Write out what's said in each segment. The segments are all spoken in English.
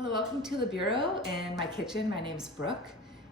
Hello, welcome to the Bureau in my kitchen. My name's Brooke,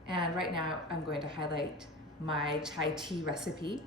and right now I'm going to highlight my chai tea recipe.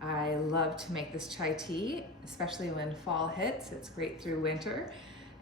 I love to make this chai tea, especially when fall hits. It's great through winter,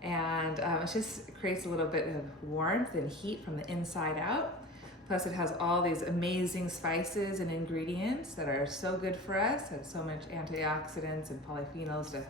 and it just creates a little bit of warmth and heat from the inside out. Plus it has all these amazing spices and ingredients that are so good for us, and so much antioxidants and polyphenols to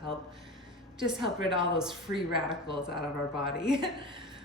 help rid all those free radicals out of our body.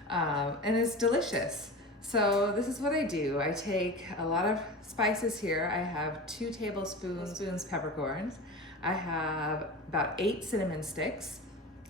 And it's delicious. So this is what I do. I take a lot of spices here. I have 2 tablespoons peppercorns. I have about 8 cinnamon sticks.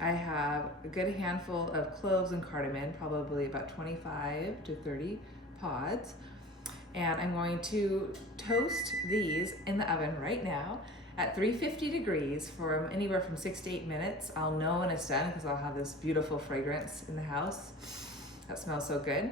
I have a good handful of cloves and cardamom, probably about 25 to 30 pods. And I'm going to toast these in the oven right now at 350 degrees for anywhere from 6 to 8 minutes. I'll know when it's done because I'll have this beautiful fragrance in the house. That smells so good.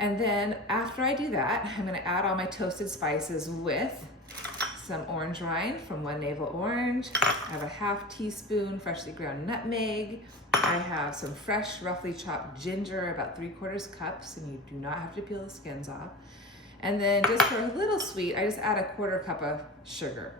And then after I do that, I'm gonna add all my toasted spices with some orange rind from One Navel Orange. I have a ½ teaspoon freshly ground nutmeg. I have some fresh, roughly chopped ginger, about 3/4 cups, and you do not have to peel the skins off. And then just for a little sweet, I just add a 1/4 cup of sugar.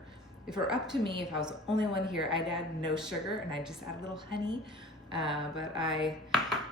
If it were up to me, if I was the only one here, I'd add no sugar and I'd just add a little honey. But I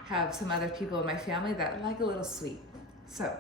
have some other people in my family that like a little sweet. So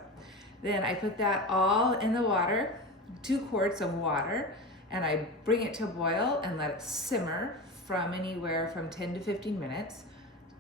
then I put that all in the water, 2 quarts of water, and I bring it to a boil and let it simmer from anywhere from 10 to 15 minutes.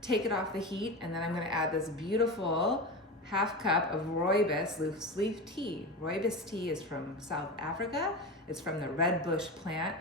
Take it off the heat, and then I'm gonna add this beautiful ½ cup of Rooibos loose leaf tea. Rooibos tea is from South Africa. It's from the red bush plant.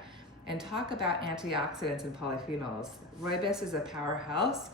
And talk about antioxidants and polyphenols. Rooibos is a powerhouse,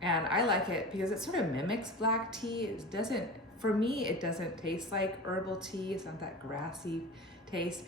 and I like it because it sort of mimics black tea. It doesn't, for me, it doesn't taste like herbal tea. It's not that grassy taste.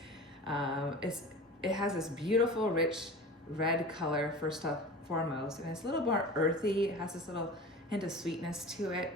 It has this beautiful, rich red color first and foremost, and it's a little more earthy. It has this little hint of sweetness to it.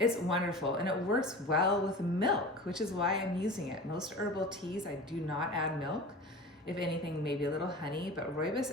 It's wonderful, and it works well with milk, which is why I'm using it. Most herbal teas, I do not add milk. If anything, maybe a little honey, but Rooibos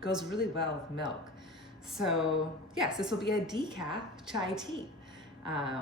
goes really well with milk. So yes, this will be a decaf chai tea,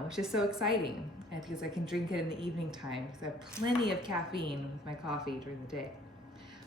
which is so exciting, and because I can drink it in the evening time because I have plenty of caffeine with my coffee during the day.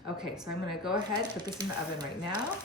Okay, so I'm gonna go ahead, put this in the oven right now.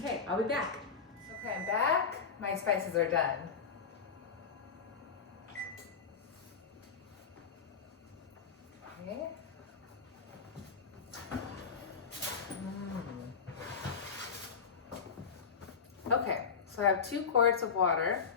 Okay, I'll be back. Okay, I'm back. My spices are done. Okay. Okay, so I have 2 quarts of water,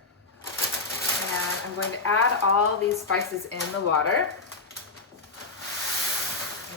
and I'm going to add all these spices in the water.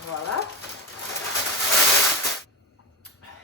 Voila.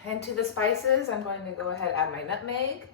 And to the spices, I'm going to go ahead and add my nutmeg,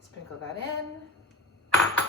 sprinkle that in. I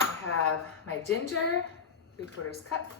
have my ginger, 3/4 cup.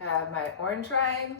I have my orange rind,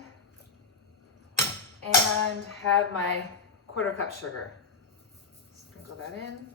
and have my 1/4 cup sugar. Sprinkle that in.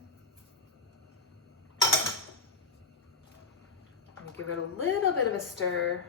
And give it a little bit of a stir.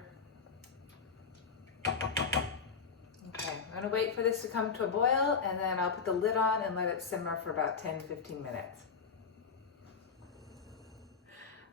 I'm gonna wait for this to come to a boil, and then I'll put the lid on and let it simmer for about 10 to 15 minutes.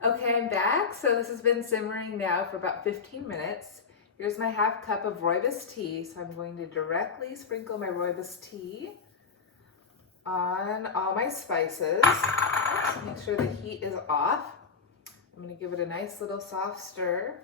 Okay, I'm back. So this has been simmering now for about 15 minutes. Here's my ½ cup of Rooibos tea. So I'm going to directly sprinkle my Rooibos tea on all my spices. Oops, make sure the heat is off. I'm gonna give it a nice little soft stir.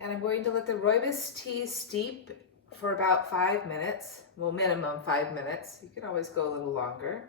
And I'm going to let the Rooibos tea steep for about 5 minutes, well, minimum 5 minutes. You can always go a little longer.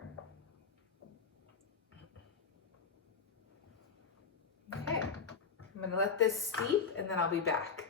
Okay, I'm gonna let this steep, and then I'll be back.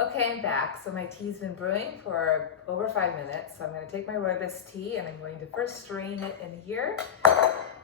Okay, I'm back. So my tea's been brewing for over 5 minutes. So I'm gonna take my Rooibos tea, and I'm going to first strain it in here,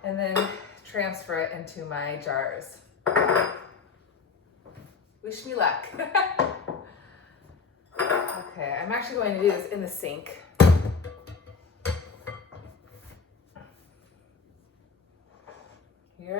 and then transfer it into my jars. Wish me luck. Okay, I'm actually going to do this in the sink.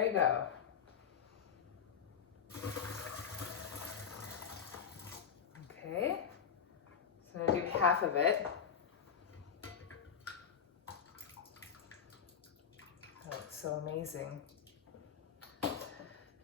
you go. Okay, so I'm gonna do half of it. That looks so amazing.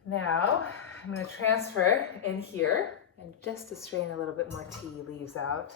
Now, I'm gonna transfer in here, and just to strain a little bit more tea leaves out.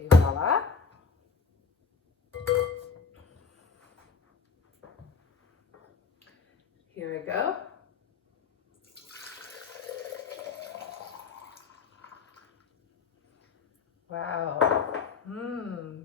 Et voila. Here we go. Wow. Mmm.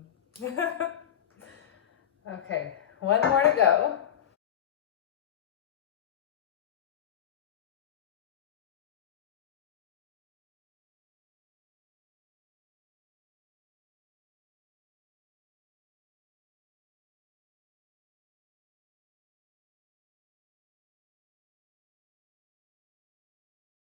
Okay, one more to go.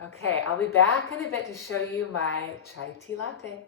Okay, I'll be back in a bit to show you my chai tea latte.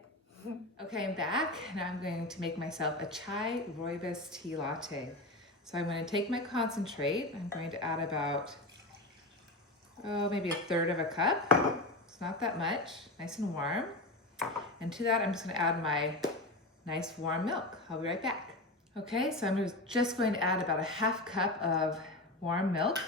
Okay, I'm back. Now I'm going to make myself a chai Rooibos tea latte. So I'm going to take my concentrate. I'm going to add about, maybe 1/3 of a cup. It's not that much, nice and warm. And to that, I'm just going to add my nice warm milk. I'll be right back. Okay, so I'm just going to add about a 1/2 cup of warm milk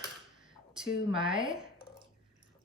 to my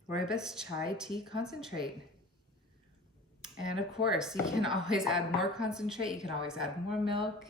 Rooibos chai tea concentrate. And of course, you can always add more concentrate, you can always add more milk.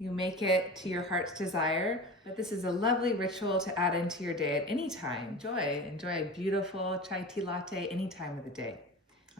You make it to your heart's desire, but this is a lovely ritual to add into your day at any time. Enjoy a beautiful chai tea latte any time of the day.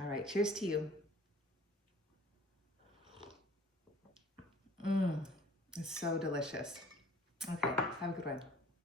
All right, cheers to you. It's so delicious. Okay, have a good one.